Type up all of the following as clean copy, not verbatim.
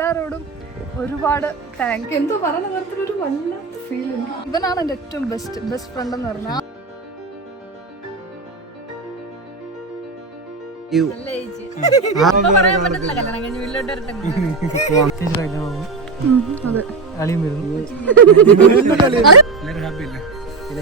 എല്ലാവരോടും ഒരുപാട് താങ്ക്. എന്തോ പറയുന്ന തരത്തിലൊരു വല്ലാത്ത ഫീൽ. ഇവനാണ് എൻ്റെ ഏറ്റവും ബെസ്റ്റ് ഫ്രണ്ട് എന്ന് പറഞ്ഞാൽ.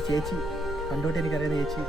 ചേച്ചി പണ്ടോട്ട് എനിക്കറിയാം ചേച്ചി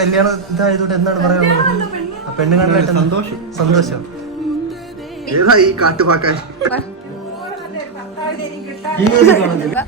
കല്യാണം ഇതായതുകൊണ്ട് എന്താണ് പറയാനുള്ളത്? ആ പെണ്ണുകാണാനായിട്ട് സന്തോഷം. ഏതാ ഈ കാട്ടുപാക്കാൻ?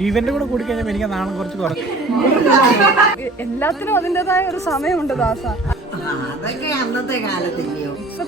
ഇവന്റെ കൂടെ കൂടി കഴിഞ്ഞാൽ എനിക്ക് നാളെ കുറച്ച് കുറഞ്ഞു. എല്ലാത്തിനും അതിൻ്റെതായ ഒരു സമയമുണ്ട് ദാസ.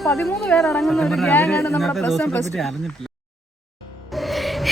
13 പേരടങ്ങുന്ന ഒരു ഗ്യാങ്ങാണ് നമ്മുടെ plus one plus two.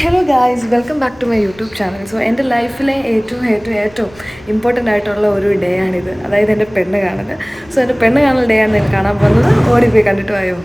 Hello guys, welcome back to my YouTube channel. So എൻ്റെ ലൈഫിലെ ഏറ്റവും ഇമ്പോർട്ടൻ്റ് ആയിട്ടുള്ള ഒരു ഡേ ആണിത്, അതായത് എൻ്റെ പെണ്ണ് കാണൽ. സോ എൻ്റെ പെണ്ണ് കാണൽ ഡേ ആണ് ഞാൻ കാണാൻ പോകുന്നത്. ഓടിപ്പോയി കണ്ടിട്ട് പോയോ.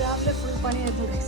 രാവിലെ ഫുൾ പണിയായിരുന്നു.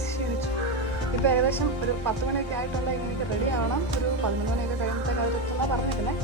ഇപ്പോൾ ഏകദേശം ഒരു 10 മണിയൊക്കെ ആയിട്ടുള്ള എനിക്ക് റെഡി ആവണം. ഒരു 11 മണിയൊക്കെ കഴിയുമ്പോഴത്തേക്ക് അവർ എത്തുന്ന പറഞ്ഞിരിക്കുന്നത്.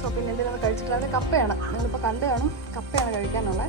സോ പിന്നെ എന്തെങ്കിലും കഴിച്ചിട്ട് അത് കപ്പയാണ്, നിങ്ങളിപ്പോൾ കണ്ടു കാണും, കപ്പയാണ് കഴിക്കാനുള്ളത്.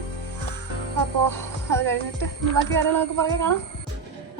അപ്പോൾ അത് കഴിഞ്ഞിട്ട് ബാക്കി കാര്യങ്ങളൊക്കെ പറയാൻ കാണാം.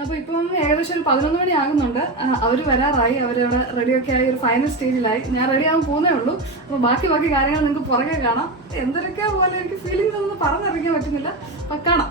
അപ്പോൾ ഇപ്പം ഏകദേശം ഒരു 11 മണി ആകുന്നുണ്ട്. അവർ വരാറായി, അവരവിടെ റെഡിയൊക്കെ ആയി ഒരു ഫൈനൽ സ്റ്റേജിലായി. ഞാൻ റെഡി ആകാൻ പോകുന്നേ ഉള്ളൂ. അപ്പോൾ ബാക്കി കാര്യങ്ങൾ നിങ്ങൾക്ക് പുറകെ കാണാം. എന്തൊക്കെയാ പോലെ എനിക്ക് ഫീലിംഗ് ഒന്നും പറഞ്ഞറിയിക്കാൻ പറ്റുന്നില്ല. അപ്പം കാണാം.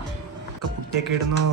കുട്ടിയൊക്കെ ഇടുന്നു.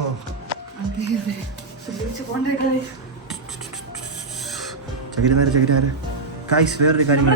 വേറൊരു കാര്യം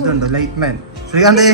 ഇതുണ്ടോ ലൈറ്റ് മാൻ ശ്രീകാന്തേ,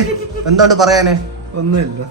എന്താണ് പറയാനേ? ഒന്നുമില്ല,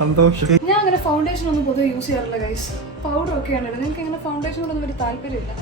സന്തോഷം. ഞാൻ അങ്ങനെ ഫൗണ്ടേഷൻ ഒന്നും പൊതുവെ യൂസ് ചെയ്യാറില്ല ഗൈസ്. പൗഡർ ഒക്കെയാണ് ഇടുന്നത്. എനിക്ക് അങ്ങനെ ഫൗണ്ടേഷനോടൊന്നും വലിയ താല്പര്യമില്ല.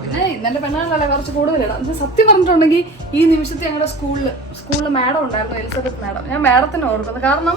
പിന്നെ ഇന്നെൻ്റെ പെണ്ണാളല്ലേ കുറച്ച് കൂടുതലിടാം. ഇത് സത്യം പറഞ്ഞിട്ടുണ്ടെങ്കിൽ ഈ നിമിഷത്തെ ഞങ്ങളുടെ സ്കൂളിൽ മാഡം ഉണ്ടായിരുന്നു, എലിസബത്ത് മാഡം. ഞാൻ മാഡത്തിനെ ഓർക്കുന്നത് കാരണം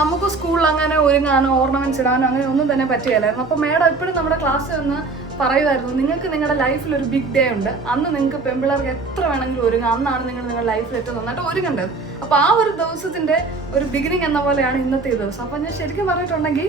നമുക്ക് സ്കൂളിൽ അങ്ങനെ ഒരുങ്ങാനോ ഓർണമെന്റ്സ് ഇടാനോ അങ്ങനെ ഒന്നും തന്നെ പറ്റുകയില്ലായിരുന്നു. അപ്പോൾ മാഡം എപ്പോഴും നമ്മുടെ ക്ലാസ്സിൽ വന്ന് പറയുമായിരുന്നു, നിങ്ങൾക്ക് നിങ്ങളുടെ ലൈഫിൽ ഒരു ബിഗ് ഡേ ഉണ്ട്, അന്ന് നിങ്ങൾക്ക് പെൺപിള്ളേർക്ക് എത്ര വേണമെങ്കിലും ഒരുങ്ങാം, അന്നാണ് നിങ്ങൾ നിങ്ങളുടെ ലൈഫിൽ ഏറ്റവും നന്നായിട്ട് ഒരുങ്ങേണ്ടത്. അപ്പോൾ ആ ഒരു ദിവസത്തിൻ്റെ ഒരു ബിഗിനിങ് എന്ന പോലെയാണ് ഇന്നത്തെ ഈ ദിവസം. അപ്പോൾ ഞാൻ ശരിക്കും പറഞ്ഞിട്ടുണ്ടെങ്കിൽ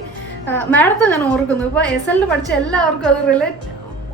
മാഡത്തെ ഞാൻ ഓർക്കുന്നു. ഇപ്പോൾ SL പഠിച്ച എല്ലാവർക്കും അത്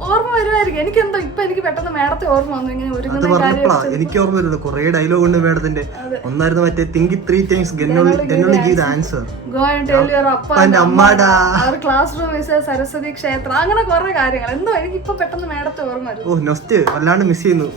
ഓർമ്മ വരുമായിരിക്കും. എനിക്കെന്തോ ഇപ്പൊ എനിക്ക് പെട്ടെന്ന് മാഡത്തെ ഓർമ്മ വന്നു ഇങ്ങനെ ഒരുങ്ങുന്ന കാര്യം. എനിക്ക് ഓർമ്മ വരുന്നുണ്ട് കുറെ ഡയലോഗ് ഉണ്ട് മാഡത്തിന്റെ. ഒന്നായിരുന്നു മറ്റേ think it 3 times then only give the answer, go and tell your appa and ammada, our classroom is a Saraswati ക്ഷേത്ര, അങ്ങനെ കുറെ കാര്യങ്ങൾ. എന്തോ എനിക്ക് ഇപ്പൊ പെട്ടെന്ന് മാഡത്തെ ഓർമ്മ വരും. ഓ നൊസ്റ്റ് വല്ലാണ്ട് മിസ് ചെയ്യുന്നു.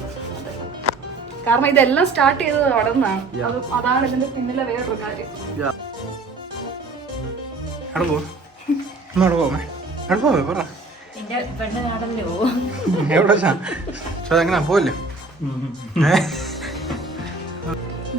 കാരണം ഇതെല്ലാം സ്റ്റാർട്ട് ചെയ്തത് അവിടെ നിന്നാണ്. അതാണ് ഇതിന്റെ പിന്നിലെ വേറൊരു കാര്യം.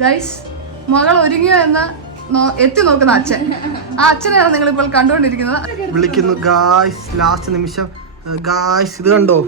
ഗൈസ്, മകൾ ഒരുങ്ങിയോ എന്ന് എത്തി നോക്കുന്ന അച്ഛൻ, ആ അച്ഛനെയാണ് നിങ്ങൾ ഇപ്പോൾ കണ്ടുകൊണ്ടിരിക്കുന്നത്. വിളിക്കുന്നു ഗായ്സ്, ലാസ്റ്റ് നിമിഷം. ഗായ്സ് ഇത് കണ്ടോ?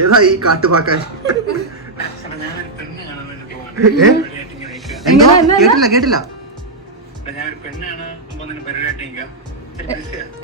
ഏതാ ഈ കാട്ടുപാക്കാൻ? കേട്ടില്ല.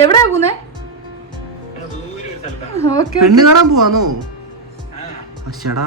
എവിടെയാ പോകുന്നേ? പെണ്ണ് കാണാൻ പോവാന്നോ? അശ്ശടാ,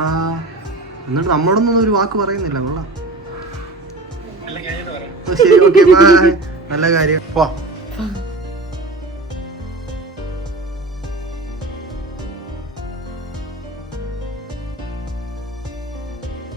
എന്നിട്ട് നമ്മളോടൊന്നും ഒരു വാക്ക് പറയുന്നില്ല. കൊള്ളാം, ശരി, ഓക്കെ, ബൈ. നല്ല കാര്യം.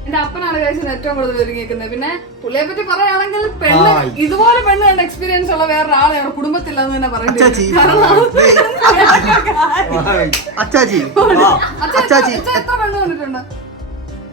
എന്റെ അപ്പനാണ് കഴിച്ചത് ഏറ്റവും കൂടുതൽ ഒരുങ്ങിയിരിക്കുന്നത്. പിന്നെ പുള്ളിയെ പറ്റി പറയുകയാണെങ്കിൽ പെണ്ണ് ഇതുപോലെ പെണ്ണ് കണ്ട എക്സ്പീരിയൻസ് ഉള്ള വേറൊരാളെ അവിടെ കുടുംബത്തില്ലെന്ന് തന്നെ പറയുന്നത്. എത്ര പെണ്ണ് കണ്ടിട്ടുണ്ട്?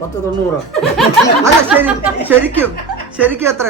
10-90. ശരിക്കും എത്ര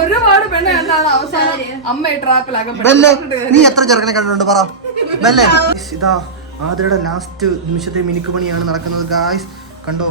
ഒരുപാട് പെണ്ണ് കണ്ടാണ് അവസാനം അമ്മ ട്രാപ്പിലാക്കപ്പെട്ടത്. നീ എത്ര ചെറുക്കനെ കണ്ടിട്ടുണ്ട് പറ. ഇതാ ആദ്യയുടെ ലാസ്റ്റ് നിമിഷത്തെ മിനുക്കുപണിയാണ് നടക്കുന്നത് ഗായ്സ്. കണ്ടോ?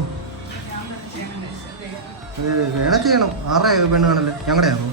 വേണം ചെയ്യണം. 6 പെണ്ണ് കാണല്ലേ? ഞങ്ങളുടെ ആണോ?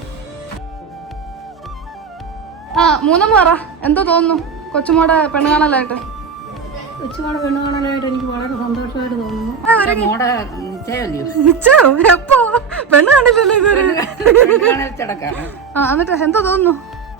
മൂന്നമ്മ പറ, എന്തോ തോന്നുന്നു കൊച്ചുമോടെ പെണ്ണ് കാണലായിട്ട്? കൊച്ചുമോടെ പെണ്ണ് കാണാനായിട്ട് എനിക്ക് വളരെ സന്തോഷമായിട്ട് തോന്നുന്നു. നിശ്ചയോ? എപ്പോ? പെണ്ണ് കാണില്ലല്ലോ ഇതൊരു. എന്നിട്ട് എന്തോ തോന്നുന്നു?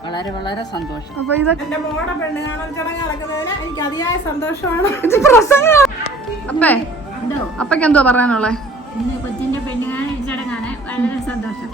വളരെ വളരെ സന്തോഷം. അപ്പൊ ഇതൊക്കെ എന്റെ മോടെ പെണ്ണ് കാണൽ ചടങ്ങ് നടക്കുന്നതിന് എനിക്ക് അതിയായ സന്തോഷമാണ്. അപ്പക്ക് എന്തോ പറയാനുള്ളേ? കൊച്ചിന്റെ പെണ്ണ് കാണൽ ചടങ്ങാണ്, വളരെ സന്തോഷം.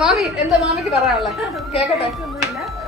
മാമി എന്താ മാമിക്ക് പറയാനുള്ളേ? കേക്കട്ടെ.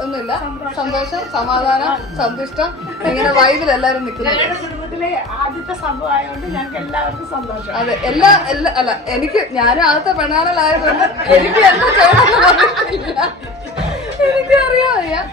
ഒന്നുമില്ല, സന്തോഷം, സമാധാനം, സന്തുഷ്ടം, ഇങ്ങനെ വൈബിൽ എല്ലാരും നിൽക്കുന്നു. ഫാമിലിയിലെ ആദ്യത്തെ സംഭവമായതുകൊണ്ട് ഞങ്ങൾക്ക് എല്ലാവർക്കും സന്തോഷം. അതെ അല്ല എനിക്ക് ഞാനും ആദ്യത്തെ പെണ്ണാണലായതുകൊണ്ട് എനിക്ക് എന്താ ചെയ്യണമെന്ന് അറിയത്തില്ല. എനിക്കറിയാം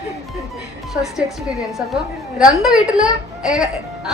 ഫസ്റ്റ് എക്സ്പീരിയൻസ്. അപ്പൊ രണ്ട് വീട്ടില്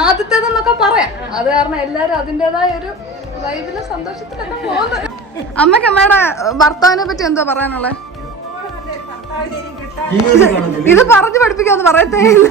ആദ്യത്തേതെന്നൊക്കെ പറയാം. അത് കാരണം എല്ലാരും അതിൻ്റെതായ ഒരു വൈബില് സന്തോഷത്തിലൊക്കെ പോകുന്നത്. അമ്മയ്ക്ക് അമ്മയുടെ ഭർത്താവിനെ പറ്റി എന്തോ പറയാനുള്ളത്? ഇത് പറഞ്ഞു പഠിപ്പിക്കാന്ന് പറയത്തേ ഇല്ല.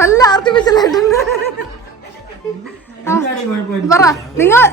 നല്ല ആർട്ടിഫിഷ്യൽ ആയിട്ടുണ്ട്. പറ നിങ്ങൾ.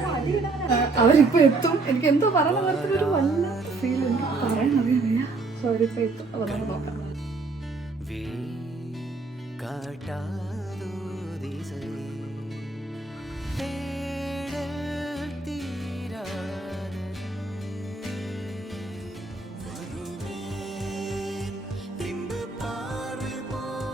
അവരിപ്പോ എത്തും. എനിക്ക് എന്തോ പറയുന്ന തരത്തിലൊരു വല്ല ഫീൽ എനിക്ക് പറയാൻ അറിയാം. സോ അവരിപ്പോ എത്തും. അപ്പൊ നമുക്ക് നോക്കാം.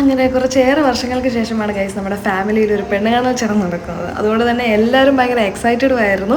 അങ്ങനെ കുറച്ചേറെ വർഷങ്ങൾക്ക് ശേഷമാണ് ഗൈസ് നമ്മുടെ ഫാമിലിയിൽ ഒരു പെണ്ണുകാണൽ ചടങ്ങ് നടക്കുന്നത്. അതുകൊണ്ട് തന്നെ എല്ലാവരും ഭയങ്കര എക്സൈറ്റഡും ആയിരുന്നു,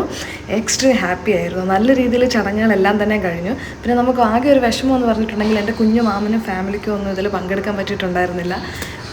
എക്സ്ട്രീം ഹാപ്പി ആയിരുന്നു. നല്ല രീതിയിൽ ചടങ്ങുകളെല്ലാം തന്നെ കഴിഞ്ഞു. പിന്നെ നമുക്ക് ആകെ ഒരു വിഷമം എന്ന് പറഞ്ഞിട്ടുണ്ടെങ്കിൽ എൻ്റെ കുഞ്ഞു മാമനും ഫാമിലിക്കും ഒന്നും ഇതിൽ പങ്കെടുക്കാൻ പറ്റിയിട്ടുണ്ടായിരുന്നില്ല.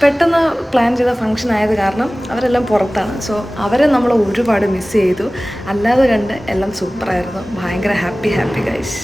പെട്ടെന്ന് പ്ലാൻ ചെയ്ത ഫംഗ്ഷൻ ആയത് കാരണം അവരെല്ലാം പുറത്താണ്. സോ അവരെ നമ്മൾ ഒരുപാട് മിസ് ചെയ്തു. അല്ലാതെ കണ്ട് എല്ലാം സൂപ്പറായിരുന്നു. ഭയങ്കര ഹാപ്പി ഗൈസ്.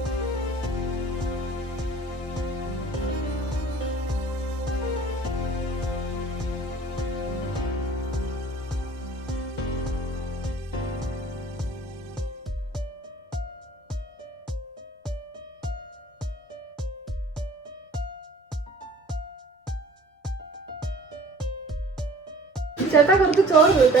ചേട്ടാ കുറച്ച് ചോറ് കിട്ടെ.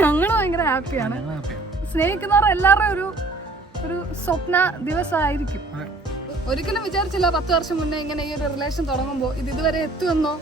ഞങ്ങള് ഭയങ്കര ഹാപ്പിയാണ്. സ്നേഹിക്കുന്നവർ എല്ലാവരുടെയും ഒരു സ്വപ്ന ദിവസമായിരിക്കും. ഒരിക്കലും വിചാരിച്ചില്ല 10 വർഷം മുന്നേ ഇങ്ങനെ ഈ ഒരു റിലേഷൻ തുടങ്ങുമ്പോൾ ഇത് ഇതുവരെ എത്തുമെന്നോ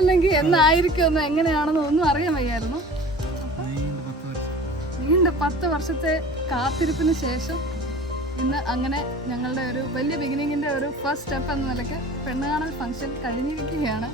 അല്ലെങ്കിൽ എന്നായിരിക്കുമെന്നോ എങ്ങനെയാണെന്നോ ഒന്നും അറിയാൻ വയ്യായിരുന്നു. നീണ്ട 10 വർഷത്തെ കാത്തിരിപ്പിന് ശേഷം ഇന്ന് അങ്ങനെ ഞങ്ങളുടെ ഒരു വലിയ ബിഗിനിങ്ങിന്റെ ഒരു ഫസ്റ്റ് സ്റ്റെപ്പ് എന്ന നിലയ്ക്ക് പെണ്ണുകാണൽ ഫംഗ്ഷൻ കഴിഞ്ഞിരിക്കുകയാണ്.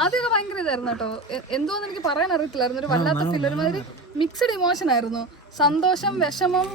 ആദ്യമൊക്കെ ഭയങ്കര ഇതായിരുന്നു കേട്ടോ. എന്തോന്ന് എനിക്ക് പറയാൻ അറിയത്തില്ലായിരുന്നു. ഒരു വല്ലാത്ത ഫീൽ, ഒരുമാതിരി മിക്സഡ് ഇമോഷൻ ആയിരുന്നു. സന്തോഷം, വിഷമം,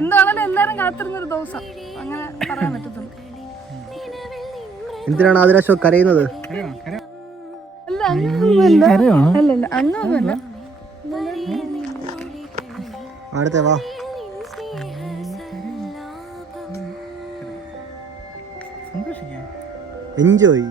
എന്താണെങ്കിലും എല്ലാവരും കാത്തിരുന്നൊരു ദിവസം. അങ്ങനെ പറയാൻ പറ്റത്തുള്ളൂ. എന്തിനാണ് ആദിരാശോ കരയുന്നത്? അല്ല അങ്ങനൊന്നുമല്ല. അല്ലല്ല അങ്ങനൊന്നുമല്ല. അടുത്ത വാ. എൻജോയ്.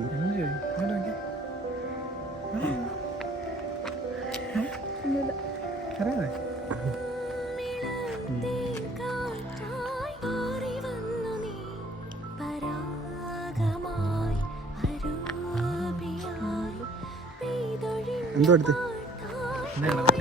എന്തോ അടുത്ത്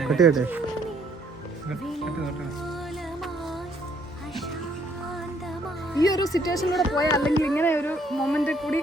കെട്ടെ. ഈ ഒരു സിറ്റുവേഷനിലൂടെ പോയാൽ അല്ലെങ്കിൽ ഇങ്ങനെ ഒരു മൊമെന്റ് കൂടി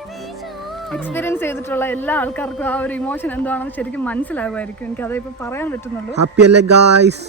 എക്സ്പീരിയൻസ് ചെയ്തിട്ടുള്ള എല്ലാ ആൾക്കാർക്കും ആ ഒരു ഇമോഷൻ എന്താണെന്ന് ശരിക്കും മനസ്സിലാകുമായിരിക്കും. എനിക്ക് അതേ ഇപ്പൊ പറയാൻ പറ്റുന്നുള്ളൂ. ഹാപ്പി അല്ലേ ഗായ്സ്?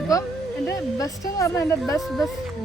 ഇപ്പം എന്റെ ബെസ്റ്റ് എന്ന് പറഞ്ഞാൽ എന്റെ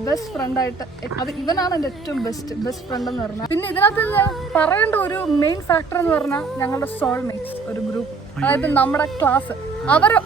ബെസ്റ്റ് ഫ്രണ്ടായിട്ട് അത് ഇവനാണ് എന്റെ ഏറ്റവും ബെസ്റ്റ് ഫ്രണ്ട് എന്ന് പറഞ്ഞാൽ. പിന്നെ ഇതിനകത്ത് ഞാൻ പറയേണ്ട ഒരു മെയിൻ ഫാക്ടർ എന്ന് പറഞ്ഞാൽ ഞങ്ങളുടെ സോൾമേറ്റ്സ് ഒരു ഗ്രൂപ്പ്, അതായത് നമ്മുടെ ക്ലാസ്.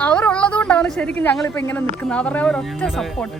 അവരുള്ളത് കൊണ്ടാണ് ശരിക്കും ഞങ്ങളിപ്പോ ഇങ്ങനെ നിൽക്കുന്നത്. അവരുടെ ഒരൊറ്റ സപ്പോർട്ട്.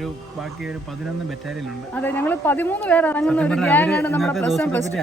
അതെ, ഞങ്ങൾ 13 പേര് ഇറങ്ങുന്ന ഒരു ഗ്യാങ്ങാണ് നമ്മുടെ പ്ലസ് ടു.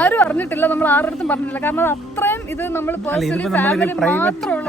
ആരും അറിഞ്ഞിട്ടില്ല, നമ്മൾ ആരുടെ പറഞ്ഞിട്ടില്ല. കാരണം അത്രയും ഇത് നമ്മൾ പേഴ്സണലി ഫാമിലി മാത്രമുള്ള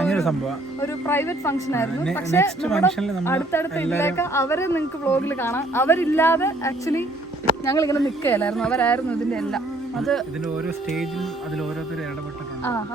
ഒരു പ്രൈവറ്റ് ഫംഗ്ഷൻ ആയിരുന്നു. പക്ഷെ അടുത്തടുത്ത ഇതിലേക്ക് അവരെ നിങ്ങൾക്ക് വ്ലോഗിൽ കാണാം. അവരില്ലാതെ ആക്ച്വലി ഞങ്ങൾ ഇങ്ങനെ നിൽക്കുകയല്ലായിരുന്നു. അവരായിരുന്നു ഇതിന്റെ എല്ലാം. അത്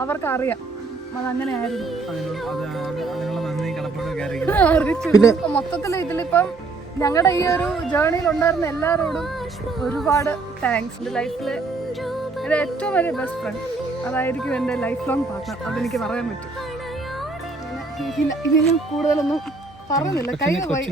അവർക്ക് അറിയാം. അതങ്ങനെയായിരുന്നു. മൊത്തത്തില് ഇതിലിപ്പം ഞങ്ങളുടെ ഈ ഒരു ജേർണിയിൽ ഉണ്ടായിരുന്ന എല്ലാവരോടും ഒരുപാട് താങ്ക്സ്. എൻ്റെ ലൈഫിലെ എൻ്റെ ഏറ്റവും വലിയ ബെസ്റ്റ് ഫ്രണ്ട്, അതായിരിക്കും എൻ്റെ ലൈഫ് ലോങ് പാർട്ട്ണർ. അതെനിക്ക് പറയാൻ പറ്റും. ഇനി ഞാൻ കൂടുതലൊന്നും പറയുന്നില്ല. കയ്യിൽ പോയി.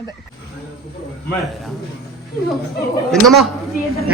അതെ. ഇന്നമ്മ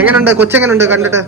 എങ്ങനെയുണ്ട്? കൊച്ചെങ്ങനെയുണ്ട് കണ്ടിട്ട്?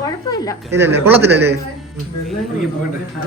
കുഴപ്പമില്ല. ഇല്ലല്ലേ, കൊള്ളത്തില്ലല്ലേ?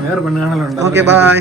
വേറെ പെണ്ണുകാണലുണ്ട്. Okay bye.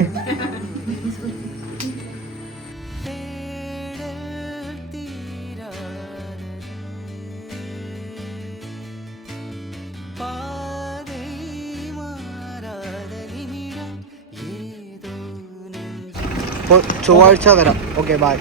ചൊവ്വാഴ്ച വരാം. Okay bye.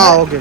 ആ ഓക്കെ.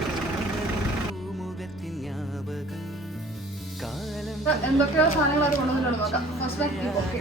എന്തൊക്കെയോ സാധനങ്ങൾ അത് കൊണ്ടുവന്നിട്ടുണ്ട് നോക്കാം. ഫസ്റ്റ് ഓക്കെ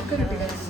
ഒക്കെ കിട്ടി guys.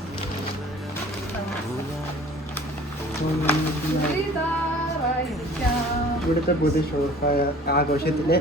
ഇവിടുത്തെ പ്രതിഷ്ഠായ ആഘോഷത്തിലെ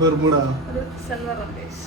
ബർമുഡ ഒരു സിൽവർ ഗൈസ്.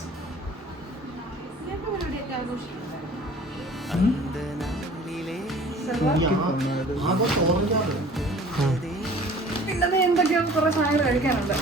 പിന്നെ എന്തൊക്കെയോ കുറെ സാധനങ്ങൾ കഴിക്കാനുണ്ട്.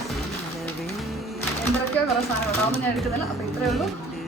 എന്തൊക്കെയോ കുറെ സാധനങ്ങളുണ്ട്, അതൊന്നും ഞാൻ എടുക്കുന്നില്ല. അപ്പോൾ ഇത്രയേ ഉള്ളൂ.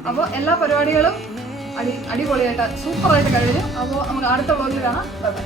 അപ്പോൾ എല്ലാ പരിപാടികളും അടിപൊളിയായിട്ട് സൂപ്പറായിട്ട് കഴിഞ്ഞു. അപ്പോൾ നമുക്ക് അടുത്ത വ്ളോഗിൽ കാണാം. ബൈ.